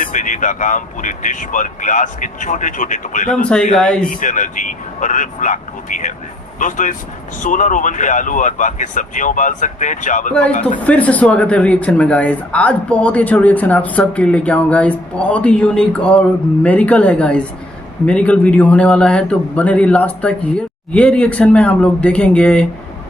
से पेचीदा काम पूरी डिश पर ग्लास के छोटे छोटे टुकड़े एकदम सही गाइस। हीट एनर्जी रिफ्लेक्ट होती है। दोस्तों इस सोलर ओवन के आलू और बाकी सब्जियां उबाल सकते हैं, चावल गाइस पका तो सकते फिर से स्वागत है रिएक्शन में गाइस। आज बहुत ही अच्छा रिएक्शन आप सबके लिए लेके आऊँ गाइस। बहुत ही यूनिक और मेरिकल है गाइस। मेरिकल वीडियो होने वाला है तो बने रहिए लास्ट तक। ये रिएक्शन में हम लोग देखेंगे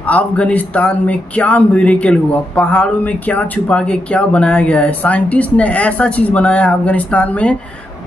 अफगानिस्तान में क्या मेरिकल हुआ, पहाड़ों में क्या छुपा के क्या बनाया गया है, साइंटिस्ट ने ऐसा चीज़ बनाया है अफगानिस्तान में,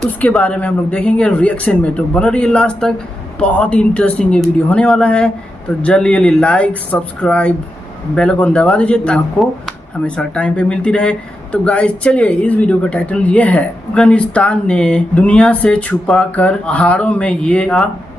उसके बारे में हम लोग देखेंगे रिएक्शन में। तो बने रहिए लास्ट तक, बहुत ही इंटरेस्टिंग ये वीडियो होने वाला है। तो जल्दी जल्दी लाइक सब्सक्राइब बेल आइकन दबा दीजिए ताकि आपको हमेशा टाइम पे मिलती रहे। तो गाइस चलिए, इस वीडियो का टाइटल ये है, अफगानिस्तान ने दुनिया से छुपा कर पहाड़ों में ये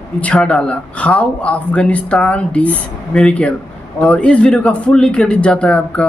बिछा डाला, हाउ अफगानिस्तान डिड मेरिकल। और इस वीडियो का फुल्ली क्रेडिट जाता है आपका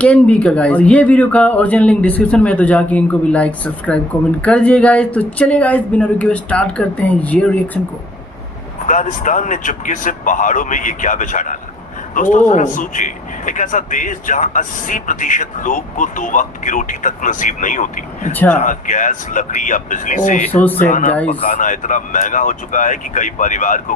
कैन बी का गाइस। और ये वीडियो का ओरिजिनल लिंक डिस्क्रिप्शन में है, तो जाके इनको भी लाइक सब्सक्राइब कमेंट कर दिए गाइस। तो चलिए गाइस, बिना रुके हुए स्टार्ट करते हैं ये रिएक्शन को। अफगानिस्तान ने चुपके से पहाड़ों में ये क्या बिछा डाला? दोस्तों जरा सोचिए, एक ऐसा देश जहां 80% लोग को 2 वक्त की रोटी तक नसीब नहीं होती, जहां गैस, लकड़ी या बिजली से खाना पकाना इतना महंगा हो चुका है कि कई परिवार को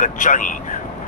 कच्चा ही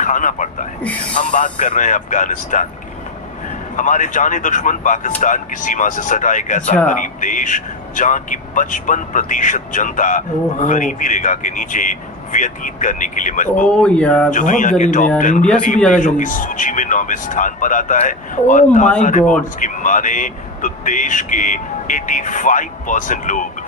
खाना पड़ता है। हम बात कर रहे हैं अफगानिस्तान की। हमारे जाने दुश्मन पाकिस्तान की सीमा से सटा एक ऐसा गरीब देश जहाँ की 55% जनता गरीबी रेखा के नीचे व्यतीत करने के लिए मजबूर है, जो दुनिया के टॉप 10 गरीब देशों की सूची में 9वें स्थान पर आता है। और ताज़ा रिपोर्ट्स की माने तो देश के 85% लोग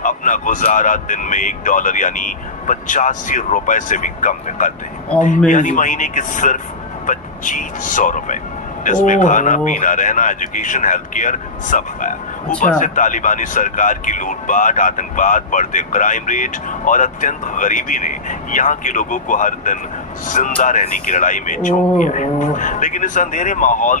अपना गुजारा दिन में $1 यानी 85 रुपए से भी कम में करते हैं, यानी महीने के सिर्फ 2500 रुपए, जिसमें खाना पीना रहना एजुकेशन हेल्थ केयर सब है। ऊपर से तालिबानी सरकार की लूटपाट, आतंकवाद, बढ़ते क्राइम रेट और अत्यंत गरीबी ने यहाँ के लोगों को हर दिन जिंदा रहने की लड़ाई में झोंक दिया है। लेकिन इस अंधेरे माहौल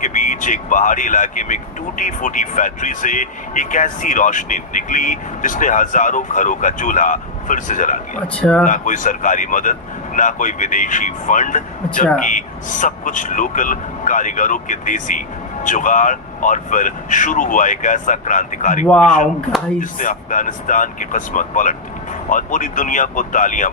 के बीच एक पहाड़ी इलाके में एक टूटी फूटी फैक्ट्री से एक ऐसी रोशनी निकली जिसने हजारों घरों का चूल्हा फिर से जला दिया। ना कोई सरकारी मदद, ना कोई विदेशी फंड, जबकि सब कुछ लोकल कारीगरों के देसी जुगाड़। और फिर शुरू हुआ एक ऐसा क्रांतिकारी मिशन जिसने अफगानिस्तान की किस्मत पलट दी और पूरी दुनिया को तालियां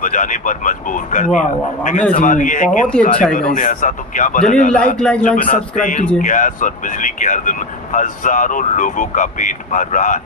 बजाने पर मजबूर कर दिया। लेकिन सवाल ये है कि कारीगरों ने ऐसा तो क्या बनाया लाइक सब्सक्राइब कीजिए। गैस और बिजली के हर दिन हजारों लोगों का पेट भर रहा है।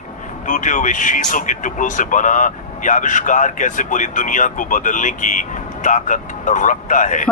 टूटे हुए शीशों के टुकड़ों से बना यह आविष्कार कैसे पूरी दुनिया को बदलने की ताकत रखता है,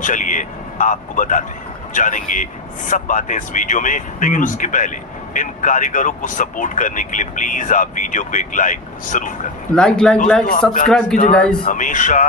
चलिए आपको बताते हैं। जानेंगे सब बातें इस वीडियो में, लेकिन उसके पहले इन कारीगरों को सपोर्ट करने के लिए प्लीज आप वीडियो को एक लाइक जरूर करें। लाइक सब्सक्राइब कीजिए गाइस। हमेशा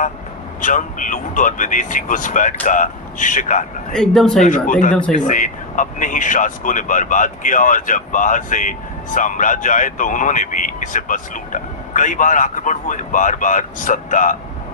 जंग, लूट और विदेशी घुसपैठ का शिकार रहा। एकदम सही बात, एकदम सही बात। अपने ही शासकों ने बर्बाद किया और जब बाहर से साम्राज्य आए तो उन्होंने भी इसे बस लूटा। कई बार आक्रमण हुए, बार बार सत्ता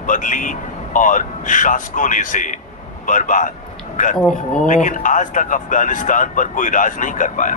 बदली और शासकों ने इसे बर्बाद कर दिया। लेकिन आज तक अफगानिस्तान पर कोई राज नहीं कर पाया।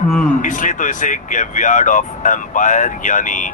इसलिए तो इसे ग्रेवयार्ड ऑफ एम्पायर यानी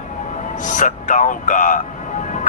सत्ताओं का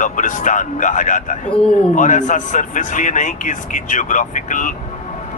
कब्रिस्तान कहा जाता है। और ऐसा सिर्फ इसलिए नहीं कि इसकी जियोग्राफिकल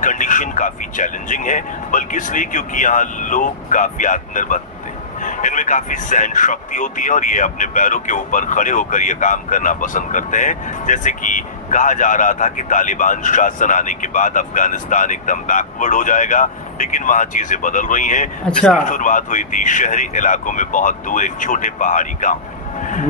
कंडीशन काफी चैलेंजिंग है, बल्कि इसलिए क्योंकि यहाँ लोग काफी आत्मनिर्भर होते हैं, इनमें काफी सहन शक्ति होती है और ये अपने पैरों के ऊपर खड़े होकर ये काम करना पसंद करते हैं। जैसे कि कहा जा रहा था कि तालिबान शासन आने के बाद अफगानिस्तान एकदम बैकवर्ड हो जाएगा, लेकिन वहाँ चीजें बदल रही हैं। जिसकी शुरुआत हुई थी शहरी इलाकों में बहुत दूर एक छोटे पहाड़ी गाँव,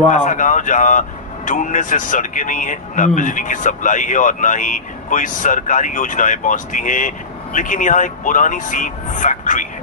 ऐसा गाँव जहाँ ढूंढने से सड़कें नहीं है, ना बिजली की सप्लाई है और ना ही कोई सरकारी योजनाएं पहुंचती हैं, लेकिन यहाँ एक पुरानी सी फैक्ट्री है।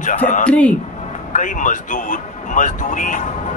जहाँ कई मजदूर मजदूरी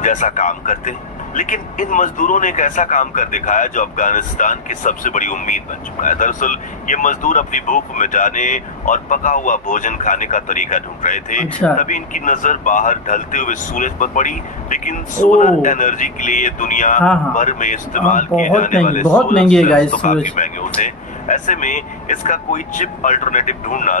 जैसा काम करते हैं, लेकिन इन मजदूरों ने एक ऐसा काम कर दिखाया जो अफगानिस्तान की सबसे बड़ी उम्मीद बन चुका है। दरअसल ये मजदूर अपनी भूख मिटाने और पका हुआ भोजन खाने का तरीका ढूंढ रहे थे। तभी इनकी नजर बाहर ढलते हुए सूरज पर पड़ी। लेकिन सोलर एनर्जी के लिए दुनिया भर में इस्तेमाल किए जाने वाले सोलर सेल्स तो काफी महंगे होते हैं। ऐसे में इसका कोई चिप अल्टरनेटिव ढूंढना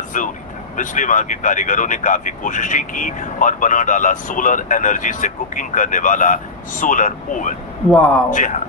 जरूरी था। इसलिए वहाँ के कारीगरों ने काफी कोशिशें की और बना डाला सोलर एनर्जी से कुकिंग करने वाला सोलर ओवन। जी हाँ,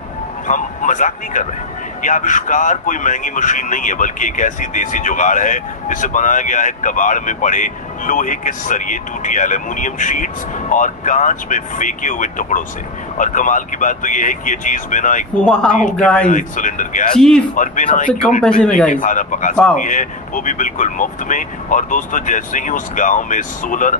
हम मजाक नहीं कर रहे। यह आविष्कार कोई महंगी मशीन नहीं है, बल्कि एक ऐसी देसी जुगाड़ है जिसे बनाया गया है कबाड़ में पड़े लोहे के सरिये, टूटी एल्युमिनियम शीट्स और कांच में फेंके हुए टुकड़ों से। और कमाल की बात तो यह है कि ये चीज बिना एक सिलेंडर गैस और बिना एक कम पैसे में खाना पका सकती है, वो भी बिल्कुल मुफ्त में। और दोस्तों, जैसे ही उस गांव में सोलर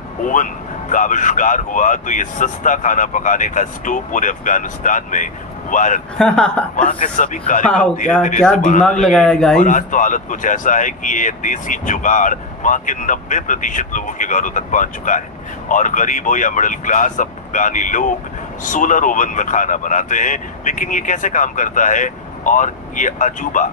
ओवन का आविष्कार हुआ तो ये सस्ता खाना पकाने का स्टोव पूरे अफगानिस्तान में वायरल। वहाँ के सभी कारीगर क्या दिमाग लगाया गाइस। और आज तो हालत कुछ ऐसा है कि ये देसी जुगाड़ वहाँ के 90% लोगों के घरों तक पहुँच चुका है। और गरीब हो या मिडिल क्लास अफगानी लोग सोलर ओवन में खाना बनाते हैं। लेकिन ये कैसे काम करता है और ये अजूबा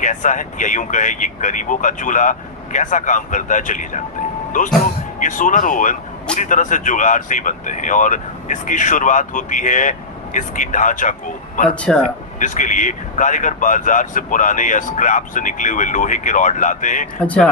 कैसा है, या यूं कहे ये गरीबों का चूल्हा कैसा काम करता है, चलिए जानते हैं। दोस्तों, ये सोलर ओवन पूरी तरह से जुगाड़ से ही बनते हैं और इसकी शुरुआत होती है इसकी ढांचा को अच्छा, जिसके लिए कारीगर बाजार से पुराने या स्क्रैप से निकले हुए लोहे के रॉड लाते हैं। अच्छा,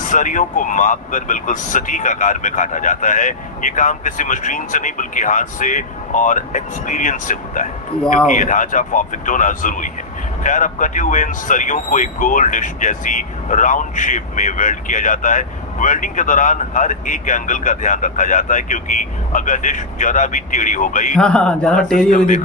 सरियों को माप कर बिल्कुल सटीक आकार में काटा जाता है। ये काम किसी मशीन से नहीं बल्कि हाथ से और एक्सपीरियंस से होता है, क्योंकि ये ढांचा परफेक्ट होना जरूरी है। खैर, अब कटे हुए इन सरियों को एक गोल डिश जैसी राउंड शेप में वेल्ड किया जाता है। वेल्डिंग के दौरान हर एक एंगल का ध्यान रखा जाता है, क्योंकि अगर डिश जरा भी टेढ़ी हो गई ज्यादा टेढ़ी हो गई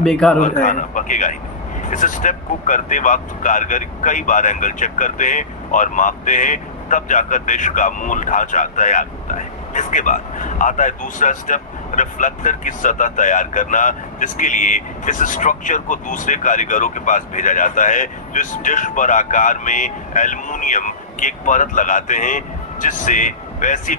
बेकार हो जाएगा, खाना पकेगा ही नहीं। इस स्टेप को करते वक्त कारीगर कई बार एंगल चेक करते हैं और मापते हैं, तब जाकर डिश का मूल ढांचा तैयार होता है। इसके बाद आता है दूसरा स्टेप, रिफ्लेक्टर की सतह तैयार करना, जिसके लिए इस स्ट्रक्चर को दूसरे कारीगरों के पास भेजा जाता है, जो इस डिश पर आकार में एल्युमिनियम की एक परत लगाते हैं, जिससे वैसी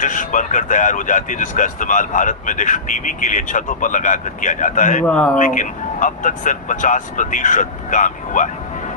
डिश बनकर तैयार हो जाती है जिसका इस्तेमाल भारत में डिश टीवी के लिए छतों पर लगाकर किया जाता है। लेकिन अब तक सिर्फ 50% काम ही हुआ है,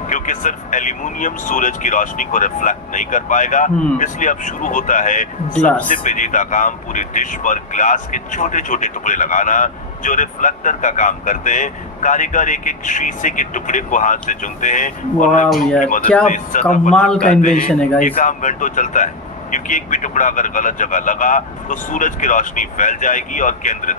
क्योंकि सिर्फ एल्युमिनियम सूरज की रोशनी को रिफ्लेक्ट नहीं कर पाएगा। इसलिए अब शुरू होता है सबसे पेचीदा काम, पूरी डिश पर ग्लास के छोटे छोटे टुकड़े लगाना जो रिफ्लेक्टर का काम करते हैं। कारीगर एक एक शीशे के टुकड़े को हाथ से चुनते हैं और क्या कमाल का इन्वेंशन है गाइस। ये काम घंटों चलता है, क्योंकि एक भी टुकड़ा अगर गलत जगह लगा तो सूरज की रोशनी फैल जाएगी और केंद्रित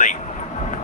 नहीं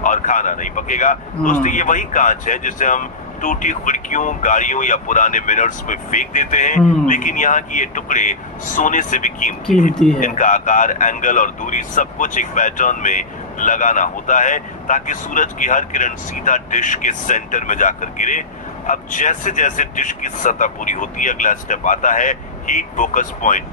और खाना नहीं पकेगा। दोस्तों, ये वही कांच है जिसे हम टूटी खिड़कियों, गाड़ियों या पुराने मिनर्स में फेंक देते हैं, लेकिन यहाँ की ये टुकड़े सोने से भी कीमती है। इनका आकार, एंगल और दूरी सब कुछ एक पैटर्न में लगाना होता है, ताकि सूरज की हर किरण सीधा डिश के सेंटर में जाकर गिरे। अब जैसे जैसे डिश की सतह पूरी होती है, अगला स्टेप आता है हीट फोकस पॉइंट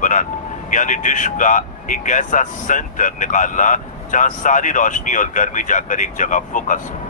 बनाना, यानी डिश का एक ऐसा सेंटर निकालना जहां सारी रोशनी और गर्मी जाकर एक जगह फोकस हो।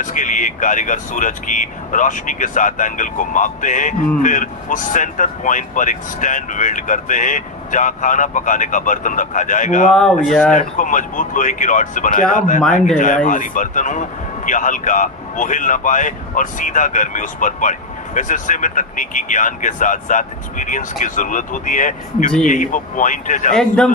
इसके लिए कारीगर सूरज की रोशनी के साथ एंगल को मापते हैं, फिर उस सेंटर पॉइंट पर एक स्टैंड वेल्ड करते हैं जहां खाना पकाने का बर्तन रखा जाएगा। स्टैंड को मजबूत लोहे की रॉड से बनाया जाता है, ताकि चाहे भारी बर्तन हो या हल्का, वो हिल ना पाए और सीधा गर्मी उस पर पड़े। इस हिस्से में तकनीकी ज्ञान के साथ साथ एक्सपीरियंस की जरूरत होती है, क्योंकि यही वो पॉइंट है जहां एकदम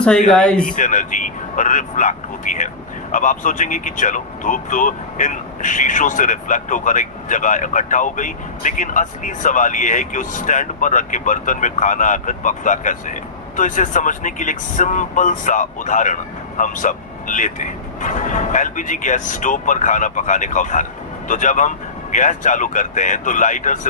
सही गाइस हीट एनर्जी रिफ्लेक्ट होती है। अब आप सोचेंगे कि चलो, धूप तो इन शीशों से रिफ्लेक्ट होकर एक जगह इकट्ठा हो गई, लेकिन असली सवाल ये है कि उस स्टैंड पर रखे बर्तन में खाना आखिर पकता कैसे है। तो इसे समझने के लिए एक सिंपल सा उदाहरण हम सब लेते हैं। एलपीजी गैस स्टोव पर खाना पकाने का उदाहरण। तो जब हम गैस चालू करते हैं तो लाइटर से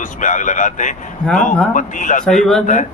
उसमें आग लगाते हैं, तो पतीला गर्म होता है,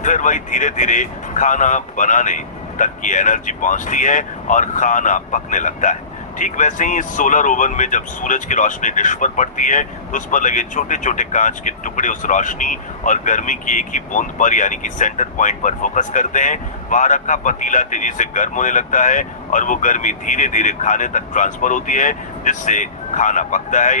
फिर वही धीरे धीरे खाना बनाने तक की एनर्जी पहुंचती है और खाना पकने लगता है। ठीक वैसे ही सोलर ओवन में जब सूरज की रोशनी डिश पर पड़ती है तो उस पर लगे छोटे छोटे कांच के टुकड़े उस रोशनी और गर्मी की एक ही बूंद पर, यानी कि सेंटर पॉइंट पर फोकस करते हैं। वहां रखा पतीला तेजी से गर्म होने लगता है और वो गर्मी धीरे धीरे खाने तक ट्रांसफर होती है, जिससे खाना पकता है।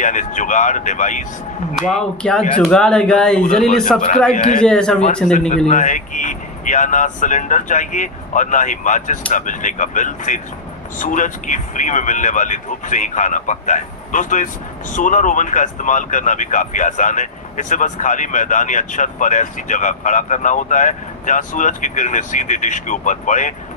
यानी जुगाड़ डिवाइस, वाह क्या जुगाड़ है गाइस। जल्दी सब्सक्राइब कीजिए ऐसा रिएक्शन देखने के लिए। है कि या ना सिलेंडर चाहिए और ना ही माचिस, ना बिजली का बिल, सिर्फ सूरज की फ्री में मिलने वाली धूप से ही खाना पकता है। दोस्तों, इस सोलर ओवन का इस्तेमाल करना भी काफी आसान है। इसे बस खाली मैदान या छत पर ऐसी जगह खड़ा करना होता है जहां सूरज की किरणें सीधे डिश के ऊपर पड़े।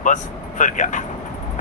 बस फिर क्या,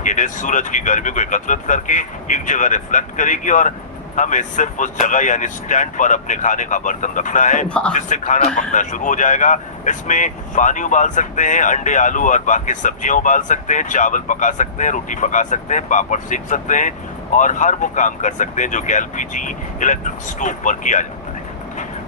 ये डिश सूरज की गर्मी को एकत्रित करके एक जगह रिफ्लेक्ट करेगी और हमें सिर्फ उस जगह यानी स्टैंड पर अपने खाने का बर्तन रखना है, जिससे खाना पकना शुरू हो जाएगा। इसमें पानी उबाल सकते हैं, अंडे, आलू और बाकी सब्जियां उबाल सकते हैं, चावल पका सकते हैं, रोटी पका सकते हैं, पापड़ सेक सकते हैं और हर वो काम कर सकते हैं जो कि एलपीजी इलेक्ट्रिक स्टोव पर किया जाता है।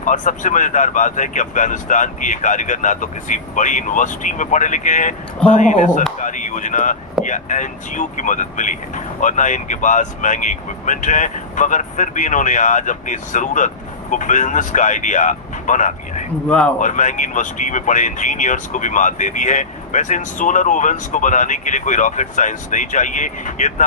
और सबसे मजेदार बात है कि अफगानिस्तान के ये कारीगर ना तो किसी बड़ी यूनिवर्सिटी में पढ़े लिखे हैं, ना इन्हें सरकारी योजना या एनजीओ की मदद मिली है और ना इनके पास महंगे इक्विपमेंट है, मगर फिर भी इन्होंने आज अपनी जरूरत को बिजनेस का आइडिया बना दिया है और महंगी यूनिवर्सिटी में पढ़े इंजीनियर्स को भी मात दे दी है। वैसे इन सोलर ओवंस को बनाने के लिए कोई रॉकेट साइंस नहीं चाहिए, ये इतना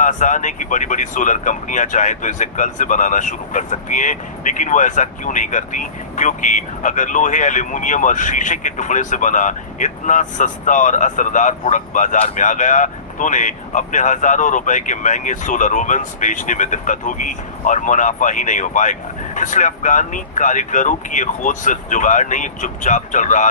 आसान है कि बड़ी बड़ी सोलर कंपनियां चाहे तो इसे कल से बनाना शुरू कर सकती हैं, लेकिन वो ऐसा क्यों नहीं करती? क्योंकि अगर लोहे, एल्यूमिनियम और शीशे के टुकड़े से बना इतना सस्ता और असरदार प्रोडक्ट बाजार में आ गया तो उन्हें अपने हजारों रुपए के महंगे सोलर ओवंस बेचने में दिक्कत होगी और मुनाफा ही नहीं हो पाएगा। इसलिए अफगानी कारीगरों की ये खोज सिर्फ जुगाड़ नहीं, एक चुपचाप चल रहा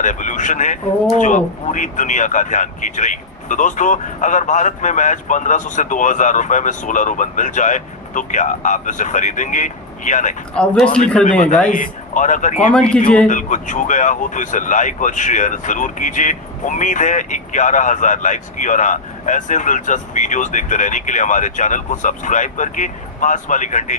रेवोल्यूशन है जो अब पूरी दुनिया का ध्यान खींच रही है। तो दोस्तों, अगर भारत में महज 1500 से 2000 रुपए में सोलर ओवन मिल जाए तो क्या आप इसे खरीदेंगे या नहीं? ऑब्वियसली खरीदेंगे गाइस, और अगर कमेंट कीजिए, दिल को छू गया हो तो इसे लाइक और शेयर जरूर कीजिए। उम्मीद है 11,000 लाइक्स की। और हाँ, ऐसे दिलचस्प वीडियोस देखते रहने के लिए हमारे चैनल को सब्सक्राइब करके पास वाली घंटी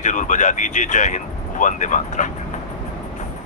जरूर बजा दीजिए। जय हिंद, वंदे मातरम।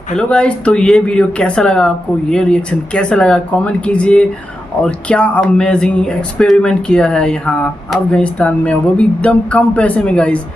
हेलो गाइस, तो ये वीडियो कैसा लगा आपको, ये रिएक्शन कैसा लगा, कमेंट कीजिए। और क्या अमेजिंग एक्सपेरिमेंट किया है यहाँ अफगानिस्तान में, वो भी एकदम कम पैसे में गाइस।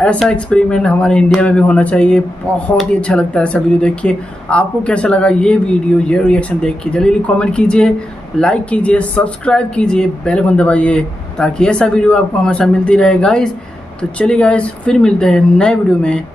ऐसा एक्सपेरिमेंट हमारे इंडिया में भी होना चाहिए। बहुत ही अच्छा लगता है ऐसा वीडियो देख के। आपको कैसा लगा ये वीडियो, ये रिएक्शन देख के? जल्दी कमेंट कीजिए, लाइक कीजिए, सब्सक्राइब कीजिए, बेल आइकन दबाइए ताकि ऐसा वीडियो आपको हमेशा मिलती रहे गाइस। तो चलिए गाइस, फिर मिलते हैं नए वीडियो में।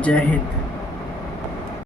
जय हिंद।